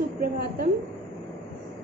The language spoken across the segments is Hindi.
सुप्रभातम।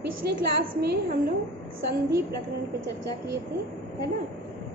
पिछले क्लास में हम लोग संधि प्रकरण पे चर्चा किए थे, है ना।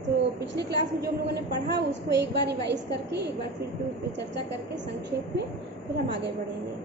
तो पिछले क्लास में जो हम लोगों ने पढ़ा उसको एक बार रिवाइज करके एक बार फिर उस पर चर्चा करके संक्षेप में फिर हम आगे बढ़ेंगे।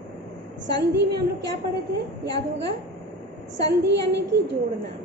संधि में हम लोग क्या पढ़े थे, याद होगा। संधि यानी कि जोड़ना।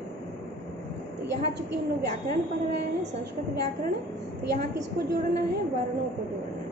तो यहाँ चूंकि हम लोग व्याकरण पढ़ रहे हैं, संस्कृत व्याकरण, तो यहाँ किसको जोड़ना है, वर्णों को जोड़ना।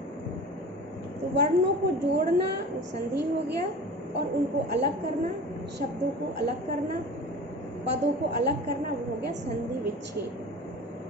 तो वर्णों को जोड़ना वो संधि हो गया, और उनको अलग करना, शब्दों को अलग करना, पदों को अलग करना, वो हो गया संधि विच्छेद,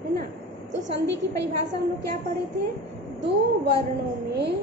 है ना। तो संधि की परिभाषा हम लोग क्या पढ़े थे, दो वर्णों में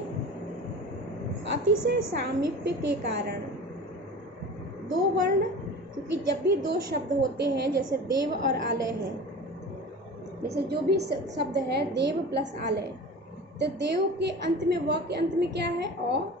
अतिशय सामीप्य के कारण। दो वर्ण, क्योंकि जब भी दो शब्द होते हैं, जैसे देव और आलय है, जैसे जो भी शब्द है देव प्लस आलय, तो देव के अंत में, व के अंत में क्या है, अ,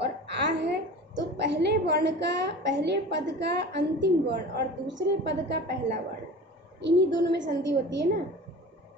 और आ है। तो पहले वर्ण का, पहले पद का अंतिम वर्ण और दूसरे पद का पहला वर्ण, इन्हीं दोनों में संधि होती है ना।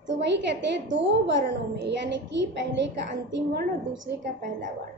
तो वही कहते हैं दो वर्णों में, यानी कि पहले का अंतिम वर्ण और दूसरे का पहला वर्ण,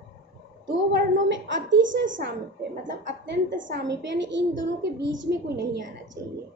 दो वर्णों में अतिशय सामीप्य, मतलब अत्यंत सामीप्य, यानी इन दोनों के बीच में कोई नहीं आना चाहिए।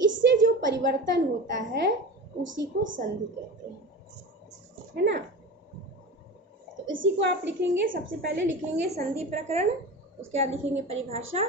इससे जो परिवर्तन होता है उसी को संधि कहते हैं, है ना। तो इसी को आप लिखेंगे, सबसे पहले लिखेंगे संधि प्रकरण, उसके बाद लिखेंगे परिभाषा।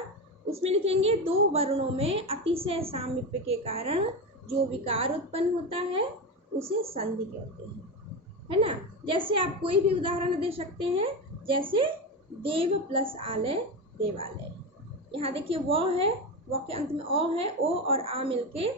उसमें लिखेंगे दो वर्णों में अतिशय सामीप्य के कारण जो विकार उत्पन्न होता है उसे संधि कहते हैं, है ना। जैसे आप कोई भी उदाहरण दे सकते हैं, जैसे देव प्लस आलय, देवालय। यहाँ देखिए व है, व के अंत में अ है, ओ और आ मिलके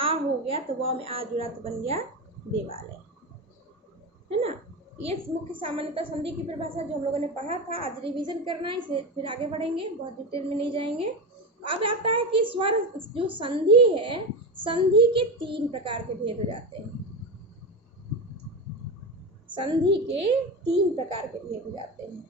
आ हो गया, तो व में आ जुड़ा तो बन गया देवालय, है ना। ये मुख्य सामान्यतः संधि की परिभाषा जो हम लोगों ने पढ़ा था, आज रिवीजन करना है, इसे फिर आगे बढ़ेंगे, बहुत डिटेल में नहीं जाएंगे। अब आता है कि स्वर, जो संधि है, संधि के तीन प्रकार के भेद हो जाते हैं। संधि के तीन प्रकार के भेद हो जाते हैं।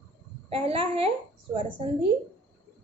पहला है स्वर संधि,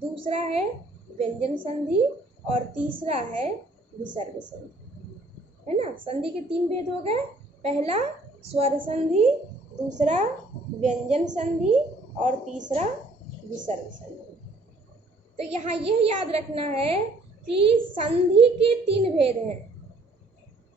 दूसरा है व्यंजन संधि, और तीसरा है विसर्ग संधि, है ना। संधि के तीन भेद हो गए, पहला स्वर संधि, दूसरा व्यंजन संधि, और तीसरा विसर्ग संधि। तो यहाँ यह याद रखना है कि संधि के तीन भेद हैं,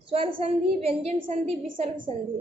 स्वर संधि, व्यंजन संधि, विसर्ग संधि,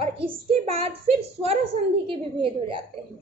और इसके बाद फिर स्वर संधि के भी भेद हो जाते हैं।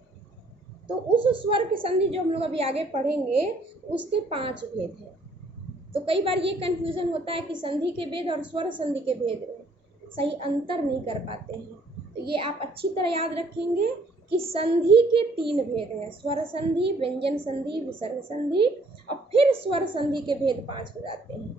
तो उस स्वर की संधि जो हम लोग अभी आगे पढ़ेंगे उसके 5 भेद हैं। तो कई बार ये कंफ्यूजन होता है कि संधि के भेद और स्वर संधि के भेद में सही अंतर नहीं कर पाते हैं। तो ये आप अच्छी तरह याद रखेंगे कि संधि के 3 भेद हैं, स्वर संधि, व्यंजन संधि, विसर्ग संधि, और फिर स्वर संधि के भेद 5 हो जाते हैं,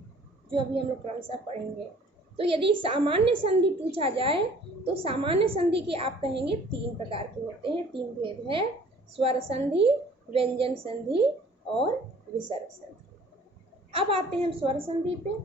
जो अभी हम लोग क्रमशः पढ़ेंगे। तो यदि सामान्य संधि पूछा जाए तो सामान्य संधि के आप कहेंगे 3 प्रकार के होते हैं, 3 भेद है, स्वर संधि, व्यंजन संधि और विसर्ग संधि। अब आते हैं हम स्वर संधि पे।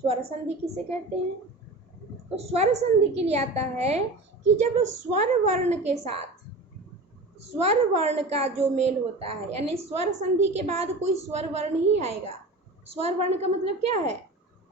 स्वर संधि किसे कहते हैं, तो स्वर संधि के लिए आता है कि जब स्वर वर्ण के साथ स्वर वर्ण का जो मेल होता है, यानी स्वर संधि के बाद कोई स्वर वर्ण ही आएगा। स्वर वर्ण का मतलब क्या है,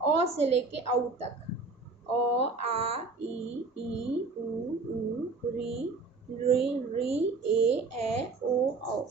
अ से लेके औ तक, अ, आ, ई, उ, री, री, ए, ओ, औ,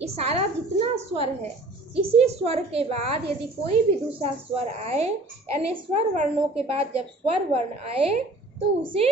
ये सारा जितना स्वर है, इसी स्वर के बाद यदि कोई भी दूसरा स्वर आए, यानी स्वर वर्णों के बाद जब स्वर वर्ण आए तो उसे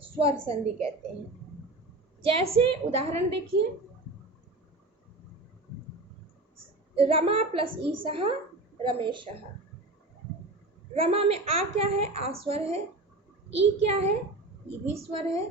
स्वर संधि कहते हैं। जैसे उदाहरण देखिए, रमा प्लस ईसः रमेशः। रमा में आ क्या है, आ स्वर है, ई क्या है, ई भी स्वर है,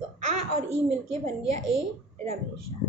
तो आ और ई मिलके बन गया ए रमेशः।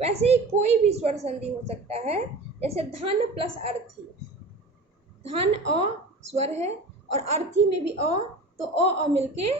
वैसे ही कोई भी स्वर संधि हो सकता है, जैसे धन प्लस अर्थी, धन अ स्वर है और अर्थी में भी अ, तो अ मिलके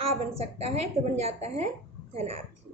आ बन सकता है, तो बन जाता है धनार्थी,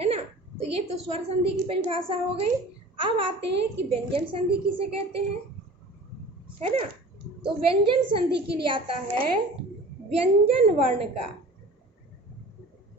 है ना। तो ये तो स्वर संधि की परिभाषा हो गई। अब आते हैं कि व्यंजन संधि किसे कहते हैं, है ना। तो व्यंजन संधि के लिए आता है व्यंजन वर्ण का,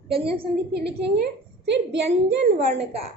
व्यंजन संधि फिर लिखेंगे, फिर व्यंजन वर्ण का,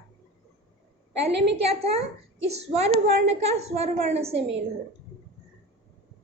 पहले में क्या था कि स्वर वर्ण का स्वर वर्ण से मेल हो,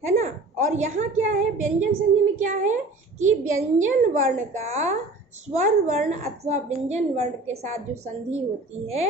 है ना। और यहाँ क्या है, व्यंजन संधि में क्या है कि व्यंजन वर्ण का स्वर वर्ण अथवा व्यंजन वर्ण के साथ जो संधि होती है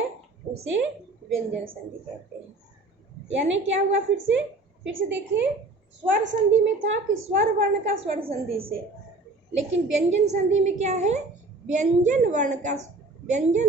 उसे व्यंजन संधि कहते हैं। यानी क्या हुआ, फिर से देखिए, स्वर संधि में था कि स्वर वर्ण का स्वर संधि से, लेकिन व्यंजन संधि में क्या है, व्यंजन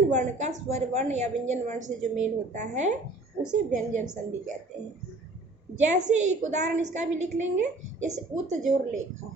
वर्ण का स्वर वर्ण या व्यंजन वर्ण से जो मेल होता है उसे व्यंजन संधि कहते हैं। जैसे एक उदाहरण इसका भी लिख लेंगे, जैसे उत जोर लेखा,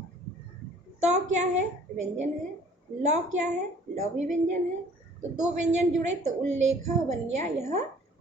तो क्या है, व्यंजन है, ल क्या है, ल भी व्यंजन है, तो दो व्यंजन जुड़े तो उल्लेखा बन गया, यह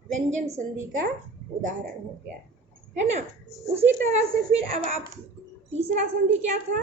व्यंजन संधि का उदाहरण हो गया, है ना। उसी तरह से फिर अब आप तीसरा संधि क्या था,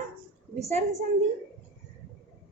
विसर्ग संधि,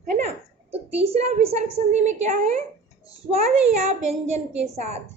है ना। तो तीसरा विसर्ग संधि में क्या है, स्वर या व्यंजन के साथ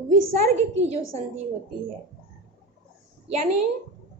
विसर्ग की जो संधि होती है, यानी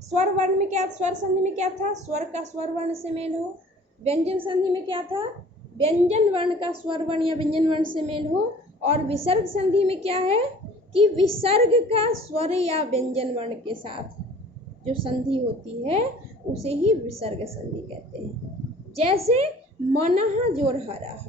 स्वर वर्ण में क्या, स्वर संधि में क्या था, स्वर का स्वर वर्ण से मेल हो। व्यंजन संधि में क्या था, व्यंजन वर्ण का स्वर वर्ण या व्यंजन वर्ण से मेल हो। और विसर्ग संधि में क्या है कि विसर्ग का स्वर या व्यंजन वर्ण के साथ जो संधि होती है उसे ही विसर्ग संधि कहते हैं। जैसे मनः जोर हरः,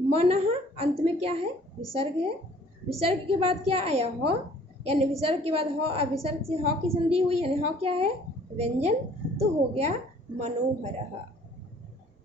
मनः अंत में क्या है, विसर्ग है, विसर्ग के बाद क्या आया, ह, यानी विसर्ग के बाद ह, अब विसर्ग से ह की संधि हुई, यानी ह क्या है, व्यंजन, तो हो गया मनोहरः।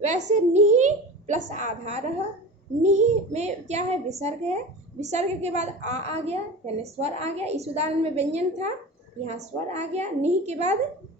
वैसे निहि प्लस आधारः, निहि में क्या है, विसर्ग है, विसर्ग के बाद आ गया, यानी स्वर आ गया। इस उदाहरण में व्यंजन था, यहाँ स्वर आ गया, निहि के बाद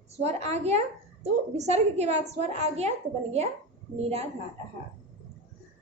स्वर आ गया, तो विसर्ग के बाद स्वर आ गया तो बन गया निराधारः।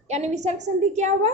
यानी विसर्ग संधि क्या हुआ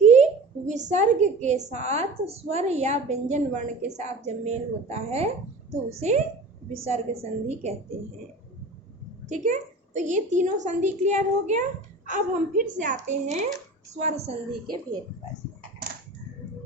कि विसर्ग के साथ स्वर या व्यंजन वर्ण के साथ जब मेल होता है तो उसे विसर्ग संधि कहते हैं। ठीक है, तो ये तीनों संधि क्लियर हो गया। अब हम फिर से आते हैं स्वर संधि के भेद पर।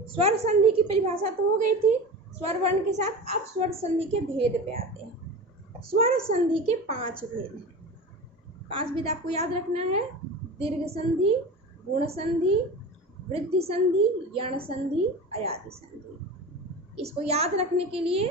स्वर संधि की परिभाषा तो हो गई थी स्वर वर्ण के साथ, अब स्वर संधि के भेद पे आते हैं। स्वर संधि के 5 भेद हैं। 5 भेद आपको याद रखना है, दीर्घ संधि, गुण संधि, वृद्धि संधि, यण संधि, अयादि संधि। इसको याद रखने के लिए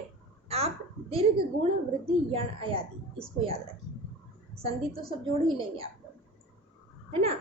आप दीर्घ, गुण, वृद्धि, यण, अयादि इसको याद रखिए। संधि तो सब जोड़ ही लेंगे आप लोग, है ना।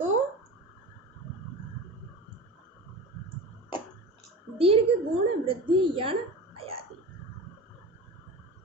तो दीर्घ, गुण, वृद्धि, यण, अयादि।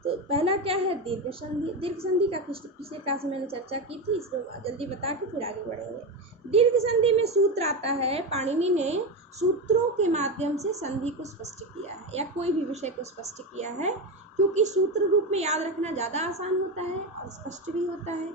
तो पहला क्या है, दीर्घ संधि। दीर्घ संधि का पिछले क्लास में मैंने चर्चा की थी, इसको जल्दी बता के फिर आगे बढ़ेंगे। दीर्घ संधि में सूत्र आता है, पाणिनि ने सूत्रों के माध्यम से संधि को स्पष्ट किया है या कोई भी विषय को स्पष्ट किया है, क्योंकि सूत्र रूप में याद रखना ज़्यादा आसान होता है और स्पष्ट भी होता है।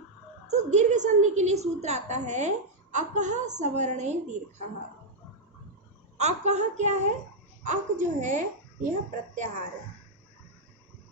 तो दीर्घ संधि के लिए सूत्र आता है, अकः सवर्णे दीर्घः। अकः क्या है, अक जो है यह प्रत्याहार है।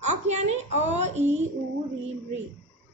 अक यानी अ, ई, उ, री, री,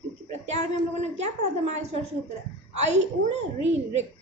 क्योंकि प्रत्याहार में हम लोगों ने क्या पढ़ा था, माहेश्वर सूत्र, आई, उण, री, ऋक,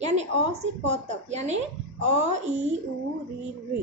यानी अ से क तक, यानी अ, ई, उ, री, री।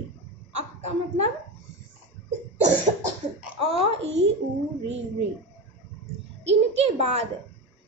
अक का मतलब अ, ई, उ, री, री। इनके बाद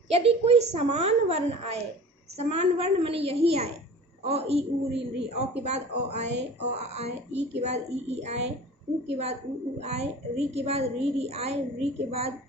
यदि कोई समान वर्ण आए, समान वर्ण माने यही आए, अ, ई, उ, री, री, अ के बाद अ आए, अ आए, ई के बाद ई आए, उ के बाद उ आए, री के बाद री आए, री के बाद,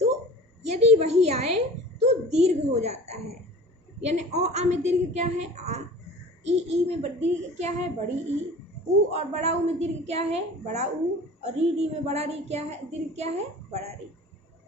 तो यदि वही आए तो दीर्घ हो जाता है। यानी आ में दीर्घ क्या है, आ, ई में दीर्घ क्या है, बड़ी ई, उ और बड़ा उ में दीर्घ क्या है, बड़ा उ, और री में बड़ा री क्या है, दीर्घ क्या है, बड़ा री,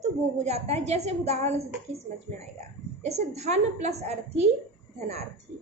तो वो हो जाता है। जैसे उदाहरण से देखिए समझ में आएगा, जैसे धन प्लस अर्थी, धनार्थी,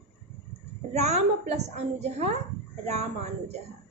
राम प्लस अनुजहा, रामानुजहा,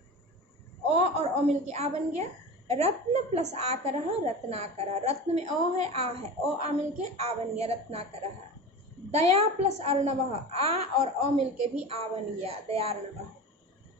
अ और अ मिल के आ बन गया। रत्न प्लस आकरः, रत्नाकरः, रत्न में अ है, आ है, अ आ मिल के आ बन गया, रत्नाकरः। दया प्लस अर्णवः, आ और अ मिल के भी आ बन गया, दयार्णवः।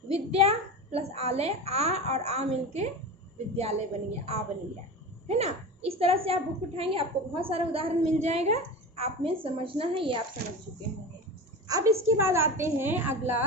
विद्या प्लस आलय, आ और आ मिल के विद्यालय बन गया, आ बन गया, है ना। इस तरह से आप बुक उठाएंगे, आपको बहुत सारा उदाहरण मिल जाएगा, आप में समझना है, ये आप समझ चुके होंगे। अब इसके बाद आते हैं अगला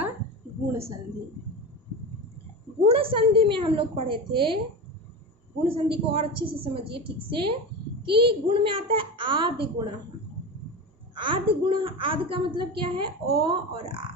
गुण संधि। गुण संधि में हम लोग पढ़े थे, गुण संधि को और अच्छे से समझिए ठीक से, कि गुण में आता है आदि गुण। आदि गुण, आदि का मतलब क्या है, ओ और आ।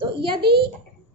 तो यदि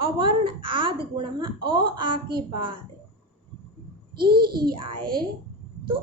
अवर्ण आदि गुण ओ आ के बाद ई आए तो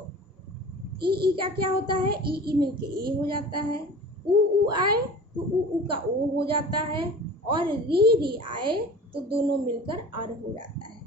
ई का क्या होता है, ई मिलके ए हो जाता है। उ आए तो उ का ओ हो जाता है। और री आए तो दोनों मिलकर अर हो जाता है।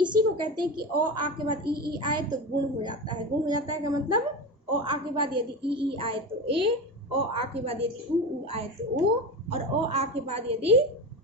इसी को कहते हैं कि ओ आ के बाद ई आए तो गुण हो जाता है। गुण हो जाता है का मतलब ओ आ के बाद यदि ई आए तो ए, ओ आ के बाद यदि उ आए तो ओ, और ओ आ के बाद यदि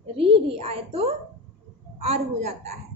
री आए तो आर हो जाता है।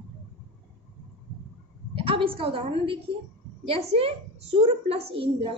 अब इसका उदाहरण देखिए, जैसे सुर प्लस इंद्र,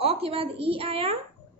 ओ के बाद ई आया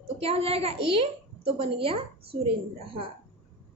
तो क्या हो जाएगा ए, तो बन गया सुरेंद्र।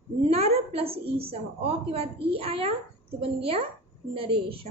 नर प्लस ईश, ओ के बाद ई आया तो बन गया नरेश।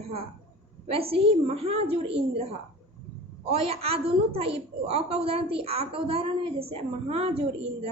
वैसे ही महाजुर इंद्र, ओ या आ दोनों था, ये ओ का उदाहरण था, ये आ का उदाहरण है। जैसे महाजुर इंद्र,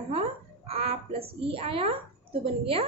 आ प्लस ई आया तो बन गया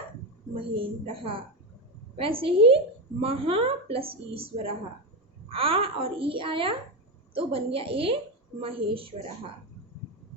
महेंद्र। वैसे ही महा प्लस ईश्वर, आ और ई आया तो बन गया ए महेश्वर।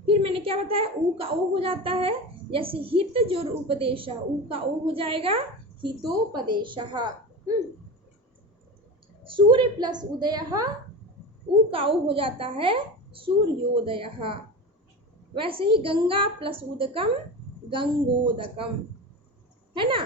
फिर मैंने क्या बताया, ऊ का ओ हो जाता है। जैसे हित जोर उपदेश, ऊ का ओ हो जाएगा हितोपदेश। सूर्य प्लस उदय, ऊ का ओ हो जाता है सूर्योदय। वैसे ही गंगा प्लस उदकम गंगोदकम, है ना,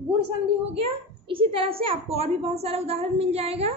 गुण संधि हो गया। इसी तरह से आपको और भी बहुत सारा उदाहरण मिल जाएगा।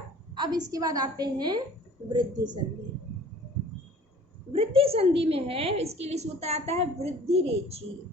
अब इसके बाद आते हैं वृद्धि संधि। वृद्धि संधि में है, इसके लिए सूत्र आता है वृद्धि रेचि।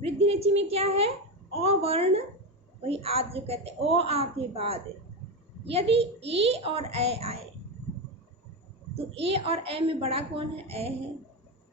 वृद्धि रेचि में क्या है, अ वर्ण, वही आद जो कहते हैं, ओ आ के बाद यदि ए और ए आए तो ए और ए में बड़ा कौन है, ए है।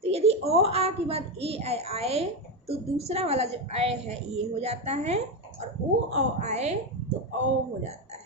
तो यदि ओ आ के बाद ए आए तो दूसरा वाला जो ए है ये हो जाता है, और ओ आए तो ओ हो जाता है।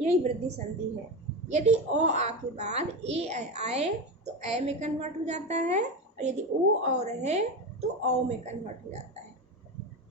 यही वृद्धि संधि है। यदि ओ आ के बाद ए आए तो ए में कन्वर्ट हो जाता है, और यदि ओ और है तो ओ में कन्वर्ट हो जाता है।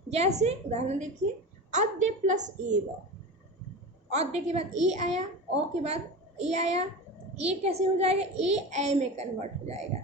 जैसे उदाहरण देखिए, अद्य प्लस एव, अद्य के बाद ए आया, ओ के बाद ए आया, ए कैसे हो जाएगा, ए में कन्वर्ट हो जाएगा,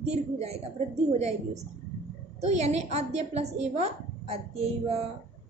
दीर्घ हो जाएगा, वृद्धि हो जाएगी उसकी। तो यानी अद्य प्लस एव अद्यैव।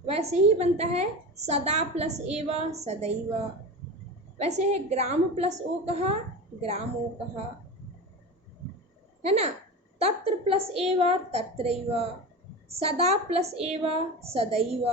वैसे ही बनता है सदा प्लस एव सदैव। वैसे है ग्राम प्लस ओ कहा ग्रामो कहा, है ना। तत्र प्लस एव तत्रैव, सदा प्लस एव सदैव,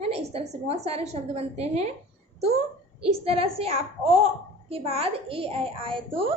है ना। इस तरह से बहुत सारे शब्द बनते हैं। तो इस तरह से आप ओ के बाद ए आए तो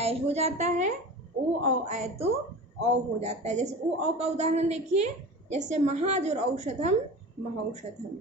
ए हो जाता है, ओ आए तो औ हो जाता है। जैसे ओ का उदाहरण देखिए, जैसे महाजोर औषधम महौषधम,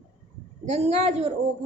गंगा जोर ओघ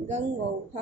गंगौघ,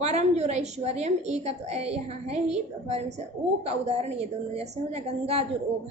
परम जोर ऐश्वर्यम, ए का तो यहाँ है ही, परम से ओ का उदाहरण ये दोनों जैसे हो जाए, गंगा जोर ओघ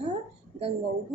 गंगौघ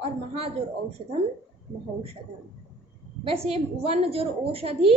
और महाजोर औषधम महौषधम। वैसे वन जोर औषधि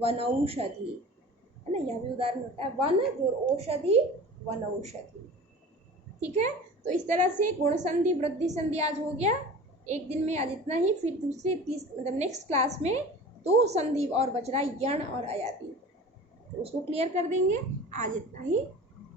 वनौषधि, है ना, यह भी उदाहरण होता है, वन जोर औषधि वनौषधि। ठीक है, तो इस तरह से गुण संधि वृद्धि संधि आज हो गया एक दिन में, आज इतना ही। फिर दूसरे मतलब नेक्स्ट क्लास में 2 संधि और बच रहा, यण और अयादि, तो उसको क्लियर कर देंगे। आज इतना ही,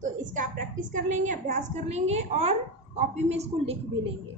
तो इसका आप प्रैक्टिस कर लेंगे, अभ्यास कर लेंगे और कॉपी में इसको लिख भी लेंगे।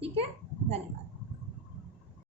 ठीक है।